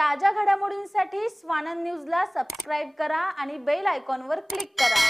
ताज्या घडामोडींसाठी स्वानंद न्यूजला सबस्क्राइब करा आणि बेल आयकॉनवर क्लिक करा।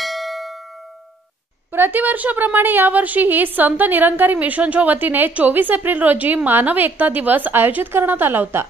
प्रतिवर्षाप्रमाणे यावर्षीही संत निरंकारी मिशनच्या वतीने 24 एप्रिल रोजी मानव एकता दिवस आयोजित करण्यात आला होता।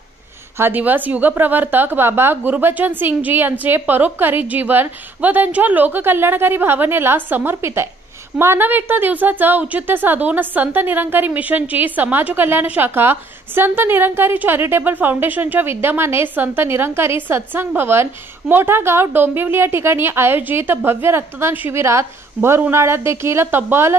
हा दिवस युगप्रवर्तक बाबा गुरबचन सिंग जी यांचे परोपकारी जीवन व त्यांच्या लोककल्याणकारी भावनेला समर्पित आहे। मानव एकता दिवसाचं औचित्य साधून संत निरंकारी मिशनची समाज कल्याण शाखा संत निरंकारी चॅरिटेबल फाउंडेशनच्या विद्यमाने संत निरंकारी सत्संग भवन मोठा गाव डोंबिवली या ठिकाणी आयोजित भव्य रक्तदान शिबिरात भर उन्हाळ्यात देखील तब्बल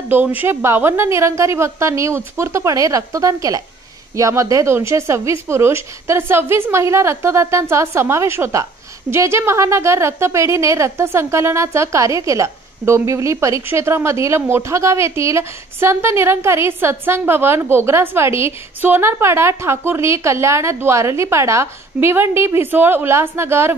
252 निरंकारी भक्तांनी उत्स्फूर्तपणे रक्तदान केलंय। यामध्ये 226 पुरुष तर 26 महिला रक्तदात्यांचा समावेश होता। जे महानगर रक्तपेढीने रक्त संकलनाचं कार्य केलं। डोंबिवली परिक्षेत्रामधील मोठा गाव येथील संत निरंकारी सत्संग भवन, गोग्रासवाडी, सोनारपाडा, ठाकुर्ली, कल्याण, द्वारलीपाडा, भिवंडी, भिसोळ, उल्हासनगर,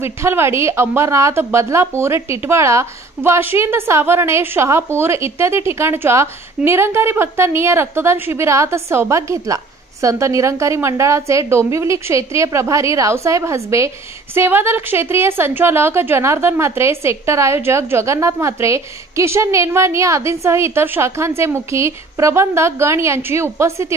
विठ्ठलवाडी, अंबरनाथ, बदलापूर, टिटवाळा, वाशिंद, सावर्णे, शहापूर इत्यादी ठिकाणच्या निरंकारी भक्तांनी या रक्तदान शिबिरात सहभाग घेतला। संत निरंकारी मंडळाचे डोंबिवली क्षेत्रीय प्रभारी रावसाहेब हसबे, सेवादल क्षेत्रीय संचालक जनार्दन म्हात्रे, सेक्टर आयोजक जगन्नाथ म्हात्रे, किशन नेनवानी आदींसह इतर शाखांचे मुखी प्रबंधक गण यांची उपस्थिती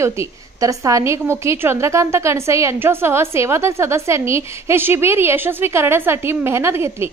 होती। तर स्थानिक मुखी चंद्रकांत कणसे यांच्यासह सेवादल सदस्यांनी हे शिबिर यशस्वी करण्यासाठी मेहनत घेतली।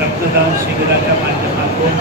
रक्तदान शिबिराच्या माध्यमातून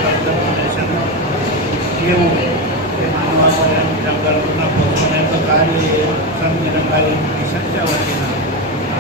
मानवापर्यंत गरजूंना पोहोचवण्याचं कार्य संत निरंकारी मिशनच्या वतीनं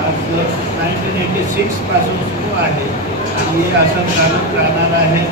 आज 1986 पासून सुरू आहे आणि हे असं चालूच राहणार आहे।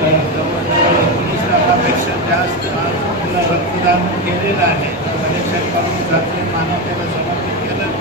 तर जवळजवळ 19 लाखापेक्षा जास्त मुलं रक्तदान केलेलं आहे। कलेक्शन करून जाते मानवतेला समर्पित केलं।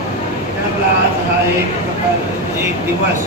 त्यामुळे आज हा एक दिवस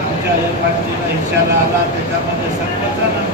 आमच्या पाठीला हिशाला आला। त्याच्यामध्ये सर्वजण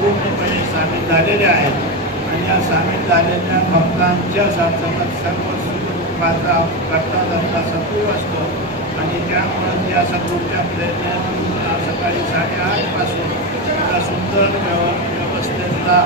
पूर्णपणे सामील झालेले आहेत आणि या सामील झालेल्या भक्तांच्या साथसोबत सर्व सुखरूपाचा रक्तदानाचा सत्व असतो आणि त्यामुळे या सत्वच्या प्रयत्नातून सकाळी 8:30 पासून एका सुंदर व्यवस्थेला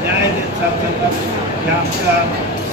न्याय देत साथसोबत या आमच्या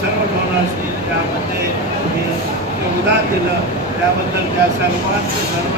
सर्व डोनर्सनी त्यामध्ये मी योगदान दिलं त्याबद्दल त्या सर्वांचं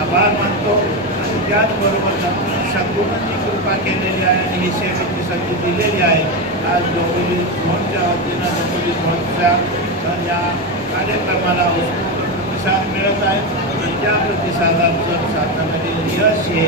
आभार मानतो। आणि त्याचबरोबर सद्गुरूंनी कृपा केलेली आहे आणि ही सेवेची संधी दिलेली आहे। आज डोंबिवली झोनच्या वतीनं डोंबिवली झोनच्या या कार्यक्रमाला उत्स्फूर्त प्रतिसाद मिळत आहे आणि त्या प्रतिसादाचं साधण्यातील यश हे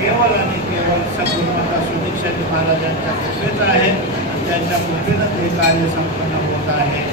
केवळ आणि केवळ सद्गुरुमाता सुदीक्षाजी महाराजांच्या कृपेचं आहे आणि त्यांच्या कृपेनं हे कार्य संपन्न होत आहे।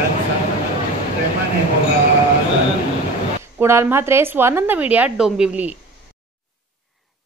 यानुसार प्रेमाने बोला। कुणाल म्हात्रे, स्वानंद मीडिया, डोंबिवली।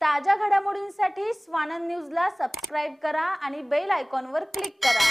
ताज्या घडामोडींसाठी स्वानंद न्यूजला सबस्क्राइब करा आणि बेल आयकॉनवर क्लिक करा।